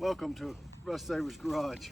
Welcome to Russ Saver's garage.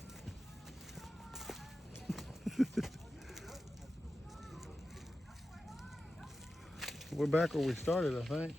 We're back where we started, I think.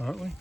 Aren't we?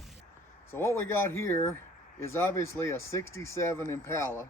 So what we got here is obviously a 67 Impala.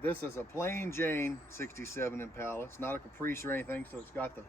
This is a plain Jane 67 Impala. It's not a Caprice or anything, so it's got the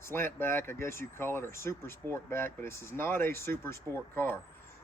slant back, I guess you'd call it, or super sport back, but this is not a super sport car.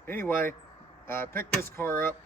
Anyway, I picked this car up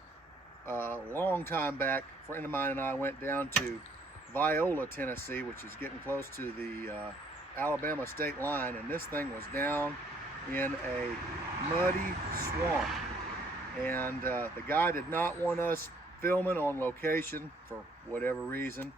a long time back. A friend of mine and I went down to Viola, Tennessee, which is getting close to the Alabama state line, and this thing was down in a muddy swamp. And the guy did not want us filming on location for whatever reason.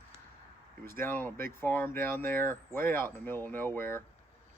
He was down on a big farm down there, way out in the middle of nowhere.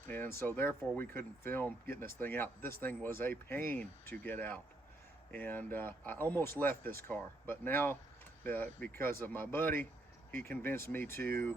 And so therefore we couldn't film getting this thing out. This thing was a pain to get out. And I almost left this car, but now because of my buddy, he convinced me to.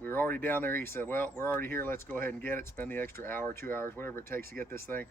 We were already down there. He said, well, we're already here, let's go ahead and get it, spend the extra hour, 2 hours, whatever it takes to get this thing.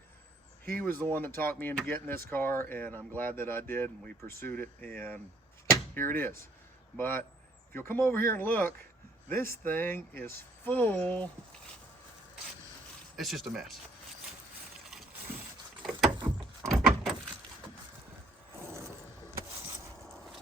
He was the one that talked me into getting this car, and I'm glad that I did, and we pursued it, and here it is. But if you'll come over here and look, this thing is full. It's just a mess.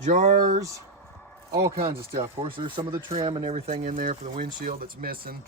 Jars, all kinds of stuff. Of course, there's some of the trim and everything in there for the windshield that's missing,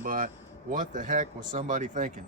but what the heck was somebody thinking?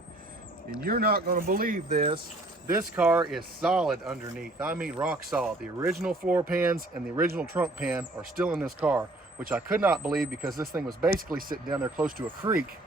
And you're not going to believe this. This car is solid underneath. I mean rock solid. The original floor pans and the original trunk pan are still in this car, which I could not believe because this thing was basically sitting down there close to a creek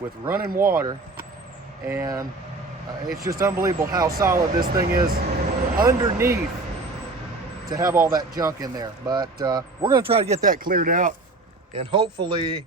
with running water, and it's just unbelievable how solid this thing is underneath to have all that junk in there. But we're going to try to get that cleared out, and hopefully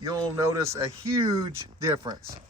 you'll notice a huge difference.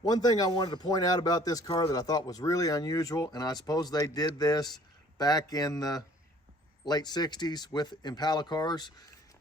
One thing I wanted to point out about this car that I thought was really unusual, and I suppose they did this back in the late 60s with Impala cars.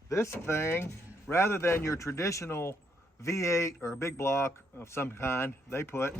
This thing, rather than your traditional V8 or a big block of some kind, they put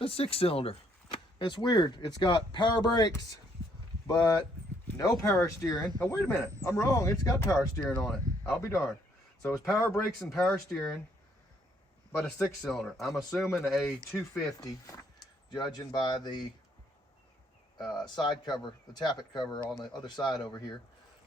a 6-cylinder. It's weird. It's got power brakes, but no power steering. Oh, wait a minute. I'm wrong. It's got power steering on it. I'll be darned. So it's power brakes and power steering, but a 6-cylinder. I'm assuming a 250, judging by the side cover, the tappet cover on the other side over here.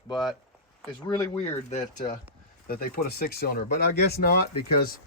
But it's really weird that that they put a 6-cylinder, but I guess not, because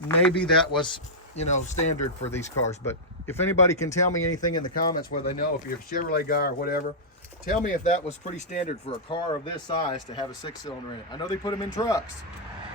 maybe that was, you know, standard for these cars. But if anybody can tell me anything in the comments, whether they know, if you're a Chevrolet guy or whatever, tell me if that was pretty standard for a car of this size to have a 6-cylinder in it. I know they put them in trucks,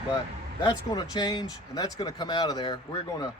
but that's going to change, and that's going to come out of there. We're going to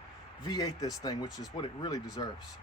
V8 this thing, which is what it really deserves.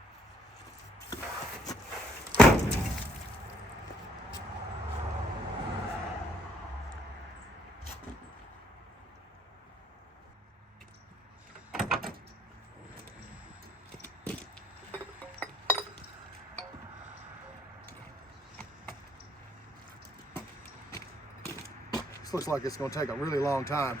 This looks like it's going to take a really long time.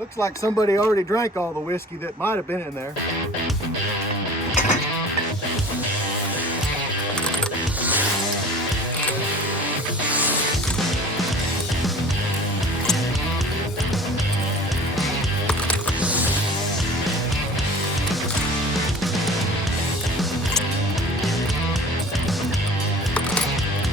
Looks like somebody already drank all the whiskey that might have been in there.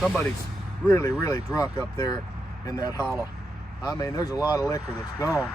Somebody's really, really drunk up there in that hollow. I mean, there's a lot of liquor that's gone.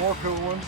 More cool ones.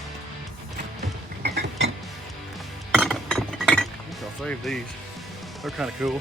I think I'll save these. They're kind of cool. I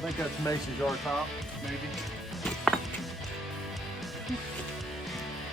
think that's mason jar top, maybe.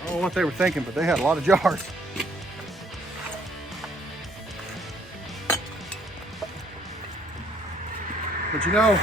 I don't know what they were thinking, but they had a lot of jars. But you know,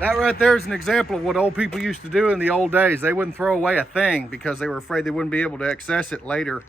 that right there is an example of what old people used to do in the old days. They wouldn't throw away a thing because they were afraid they wouldn't be able to access it later.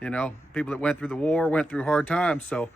You know, people that went through the war went through hard times, so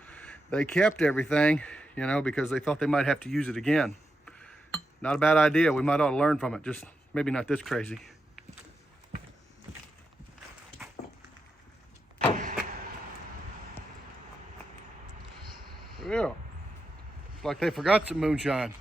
they kept everything, you know, because they thought they might have to use it again. Not a bad idea. We might ought to learn from it, just maybe not this crazy. Yeah, it's like they forgot some moonshine.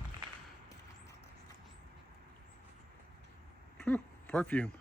Whew, perfume,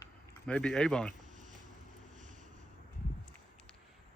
maybe Avon.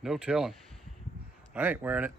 No telling. I ain't wearing it.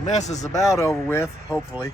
Mess is about over with, hopefully.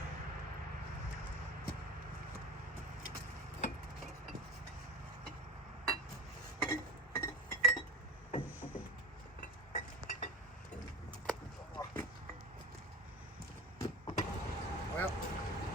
Well,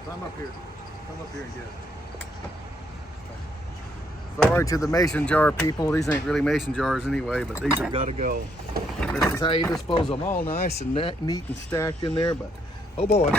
come up here. Come up here and get it. Sorry to the mason jar people. These ain't really mason jars anyway, but these have got to go. This is how you dispose of them, all nice and neat and stacked in there, but oh boy. What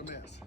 a mess.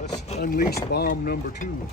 Let's unleash bomb number 2.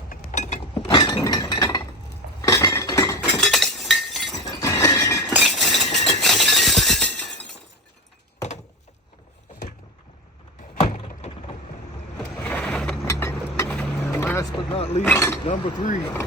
Last but not least, number 3. Get out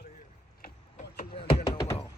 of here. I want you down here no more.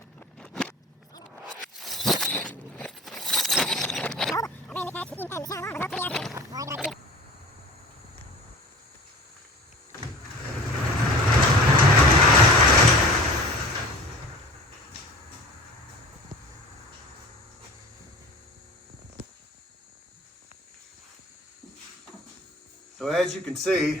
So as you can see,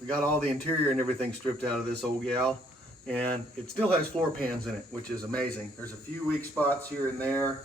we got all the interior and everything stripped out of this old gal, and it still has floor pans in it, which is amazing. There's a few weak spots here and there,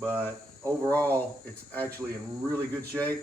but overall, it's actually in really good shape.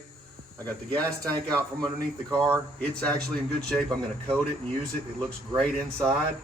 I got the gas tank out from underneath the car. It's actually in good shape. I'm gonna coat it and use it. It looks great inside.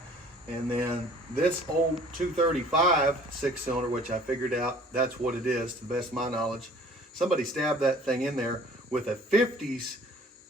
And then this old 235 6-cylinder, which I figured out, that's what it is, to the best of my knowledge. Somebody stabbed that thing in there with a 50s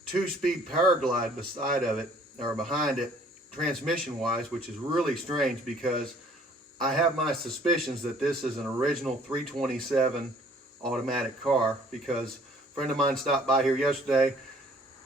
2-speed power glide beside of it, or behind it, transmission wise, which is really strange because I have my suspicions that this is an original 327 automatic car, because a friend of mine stopped by here yesterday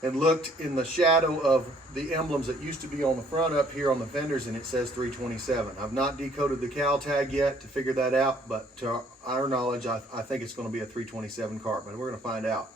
and looked in the shadow of the emblems that used to be on the front up here on the fenders, and it says 327. I've not decoded the cal tag yet to figure that out, but to our knowledge, I think it's going to be a 327 car, but we're going to find out.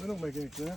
That don't make any sense.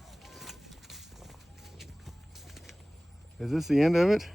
Is this the end of it?